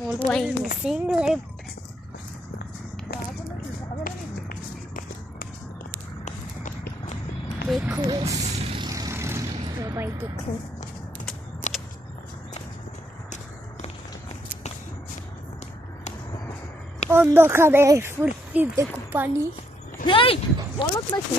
Winding left. देखो भाई देखो অন্ধকারে ফুর্তি দেখো পানি এই বলত নাকি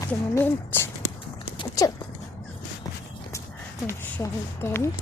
Che momento accio scelten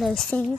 racing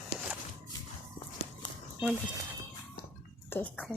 দেখো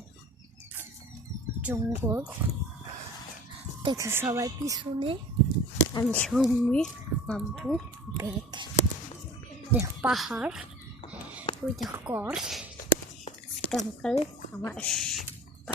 জঙ্গল দেখো সবাই পিছনে আমি সামনে বাম্বু ব্যাগ দেখো পাহাড় ওই দেখো কর আমার